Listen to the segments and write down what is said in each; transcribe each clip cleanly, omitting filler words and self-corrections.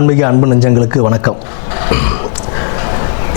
ஆன்மீக அன்பு நெஞ்சங்களுக்கு வணக்கம்.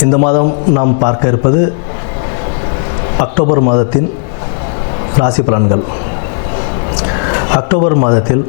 இந்த மாதம் நாம் பார்க்க இருப்பது அக்டோபர் மாதத்தின் ராசி பலன்கள். அக்டோபர் மாதத்தில்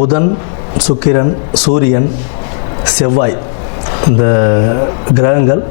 புதன், சுக்கிரன், சூரியன், செவ்வாய் இந்த கிரகங்கள்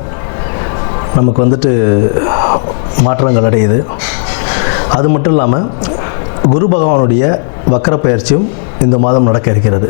நமக்கு மாற்றங்கள் அடையுது. அது மட்டும் இல்லாமல் குரு பகவானுடைய வக்கர பயிற்சியும் இந்த மாதம் நடக்க இருக்கிறது.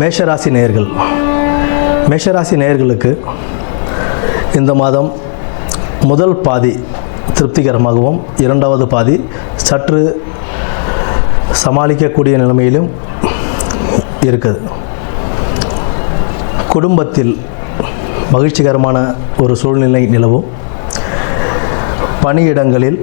மேஷராசி நேயர்களுக்கு இந்த மாதம் முதல் பாதி திருப்திகரமாகவும், இரண்டாவது பாதி சற்று சமாளிக்கக்கூடிய நிலைமையிலும் இருக்குது. குடும்பத்தில் மகிழ்ச்சிகரமான ஒரு சூழ்நிலை நிலவும். பணியிடங்களில்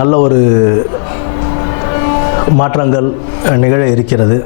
நல்ல ஒரு மாற்றங்கள் நிகழ இருக்கிறது.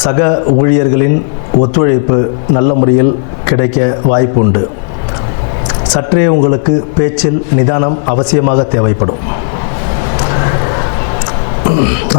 சக ஊழியர்களின் ஒத்துழைப்பு நல்ல முறையில் கிடைக்க வாய்ப்பு உண்டு. சற்றே உங்களுக்கு பேச்சில் நிதானம் அவசியமாக தேவைப்படும்.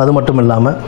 அது மட்டும் இல்லாமல்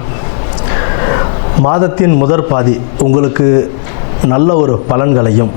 மாதத்தின் முதற் பாதி உங்களுக்கு நல்ல ஒரு பலன்களையும்,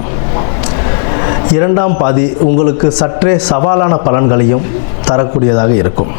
இரண்டாம் பாதி உங்களுக்கு சற்றே சவாலான பலன்களையும் தரக்கூடியதாக இருக்கும்.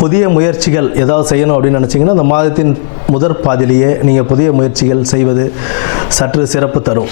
புதிய முயற்சிகள் ஏதாவது செய்யணும் அப்படின்னு நினச்சிங்கன்னா அந்த மாதத்தின் முதற் பாதியிலேயே நீங்கள் புதிய முயற்சிகள் செய்வது சற்று சிறப்பு தரும்.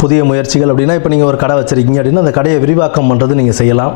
புதிய முயற்சிகள் அப்படின்னா, இப்போ நீங்கள் ஒரு கடை வச்சுருக்கீங்க அப்படின்னா அந்த கடையை விரிவாக்கம் பண்ணுறது நீங்கள் செய்யலாம்.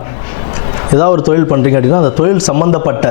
ஏதாவது ஒரு தொழில் பண்ணுறீங்க அப்படின்னா அந்த தொழில் சம்மந்தப்பட்ட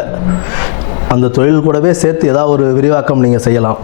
அந்த தொழில் கூடவே சேர்த்து ஏதாவது ஒரு விரிவாக்கம் நீங்கள் செய்யலாம்.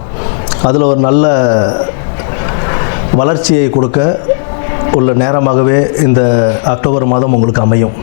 அதில் ஒரு நல்ல வளர்ச்சியை கொடுக்க உள்ள நேரமாகவே இந்த அக்டோபர் மாதம் உங்களுக்கு அமையும்.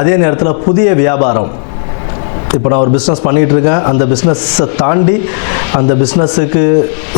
அதே நேரத்தில் புதிய வியாபாரம், இப்போ நான் ஒரு பிஸ்னஸ் பண்ணிகிட்ருக்கேன், அந்த பிஸ்னஸை தாண்டி அந்த பிஸ்னஸுக்கு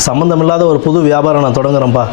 சம்மந்தமில்லாத ஒரு புது வியாபாரம் நான் தொடங்குறேன்ப்பா,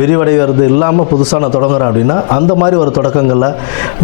விரிவடைகிறது இல்லாமல் புதுசாக நான் தொடங்குறேன் அப்படின்னா அந்த மாதிரி ஒரு தொடக்கங்களில்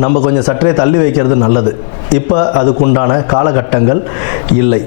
நம்ம கொஞ்சம் சற்றே தள்ளி வைக்கிறது நல்லது. இப்போ அதுக்குண்டான காலகட்டங்கள் இல்லை.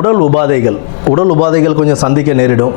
உடல் உபாதைகள் கொஞ்சம் சந்திக்க நேரிடும்.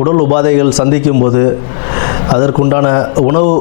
உடல் உபாதைகள் சந்திக்கும்போது அதற்குண்டான உணவு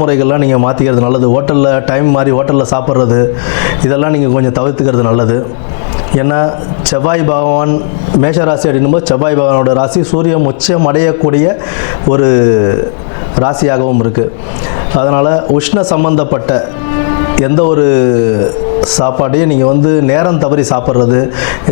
முறைகள்லாம் நீங்கள் மாற்றிக்கிறது நல்லது. ஹோட்டலில் சாப்பிட்றது இதெல்லாம் நீங்கள் கொஞ்சம் தவிர்த்துக்கிறது நல்லது. ஏன்னா செவ்வாய் பகவான் மேஷராசி அப்படின்னும்போது செவ்வாய் பகவானோட ராசி சூரியன் உச்சம் அடையக்கூடிய ஒரு ராசியாகவும் இருக்குது. அதனால் உஷ்ண சம்பந்தப்பட்ட எந்த ஒரு சாப்பாட்டையும் நீங்கள் நேரம் தவறி சாப்பிட்றது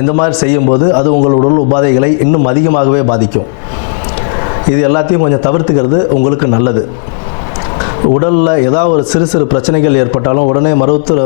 இந்த மாதிரி செய்யும்போது அது உங்கள் உடல் உபாதைகளை இன்னும் அதிகமாகவே பாதிக்கும். இது எல்லாத்தையும் கொஞ்சம் தவிர்த்துக்கிறது உங்களுக்கு நல்லது. உடலில் ஏதாவது ஒரு சிறு பிரச்சனைகள் ஏற்பட்டாலும் உடனே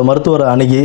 மருத்துவரை அணுகி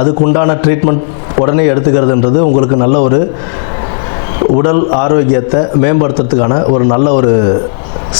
அதுக்குண்டான ட்ரீட்மெண்ட் உடனே எடுத்துக்கிறதுன்றது உங்களுக்கு நல்ல ஒரு உடல் ஆரோக்கியத்தை மேம்படுத்துறதுக்கான ஒரு நல்ல ஒரு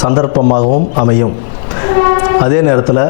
சந்தர்ப்பமாகவும் அமையும். அதே நேரத்தில்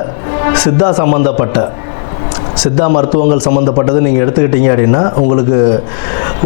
சித்தா மருத்துவங்கள் சம்மந்தப்பட்டது நீங்கள் எடுத்துக்கிட்டீங்க அப்படின்னா உங்களுக்கு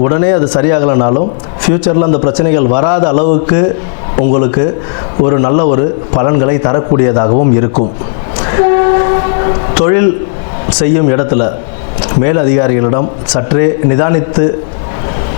உடனே அது சரியாகலைனாலும் ஃப்யூச்சரில் அந்த பிரச்சனைகள் வராத அளவுக்கு உங்களுக்கு ஒரு நல்ல ஒரு பலன்களை தரக்கூடியதாகவும் இருக்கும். தொழில் செய்யும் இடத்துல மேலதிகாரிகளிடம் சற்றே நிதானித்து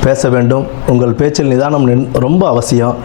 பேச வேண்டும். உங்கள் பேச்சில் நிதானம் ரொம்ப அவசியம்.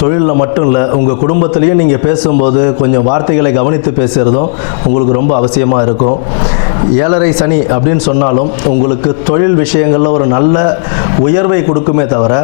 தொழிலில் மட்டும் இல்லை, உங்கள் குடும்பத்திலையும் நீங்கள் பேசும்போது கொஞ்சம் வார்த்தைகளை கவனித்து பேசுகிறதும் உங்களுக்கு ரொம்ப அவசியமாக இருக்கும். 7.5 சனி அப்படின்னு சொன்னாலும் உங்களுக்கு தொழில் விஷயங்களில் ஒரு நல்ல உயர்வை கொடுக்குமே தவிர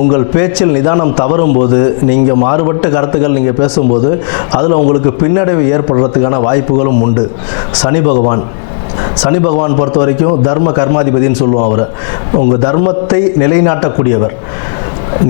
உங்கள் பேச்சில் நிதானம் தவறும் போது நீங்கள் மாறுபட்ட கருத்துக்கள் நீங்கள் பேசும்போது அதில் உங்களுக்கு பின்னடைவு ஏற்படுறதுக்கான வாய்ப்புகளும் உண்டு. சனி பகவான் பொறுத்த வரைக்கும் தர்ம கர்மாதிபதினு சொல்லுவோம். அவரை உங்கள் தர்மத்தை நிலைநாட்டக்கூடியவர்.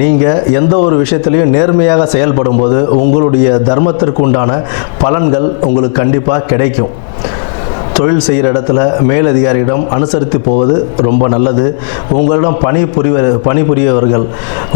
நீங்கள் எந்த ஒரு விஷயத்துலையும் நேர்மையாக செயல்படும் போது உங்களுடைய தர்மத்திற்கு உண்டான பலன்கள் உங்களுக்கு கண்டிப்பாக கிடைக்கும். தொழில் செய்கிற இடத்துல மேலதிகாரியிடம் அனுசரித்து போவது ரொம்ப நல்லது. உங்களிடம் பணிபுரியவர்கள்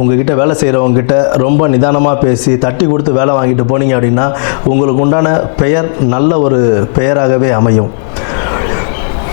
உங்ககிட்ட வேலை செய்கிறவங்ககிட்ட ரொம்ப நிதானமாக பேசி தட்டி கொடுத்து வேலை வாங்கிட்டு போனீங்க அப்படின்னா உங்களுக்கு உண்டான பெயர் நல்ல ஒரு பெயராகவே அமையும்.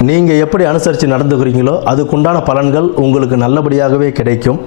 நீங்கள் எப்படி அனுசரித்து நடந்துக்கிறீங்களோ அதுக்குண்டான பலன்கள் உங்களுக்கு நல்லபடியாகவே கிடைக்கும்.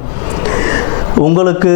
உங்களுக்கு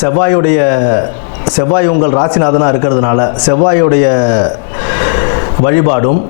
செவ்வாய் உங்கள் ராசிநாதனாக இருக்கிறதுனால செவ்வாயுடைய வழிபாடும்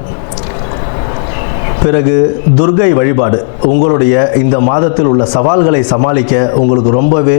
பிறகு துர்கை வழிபாடு உங்களுடைய இந்த மாதத்தில் உள்ள சவால்களை சமாளிக்க உங்களுக்கு ரொம்பவே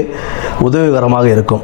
உதவிகரமாக இருக்கும்.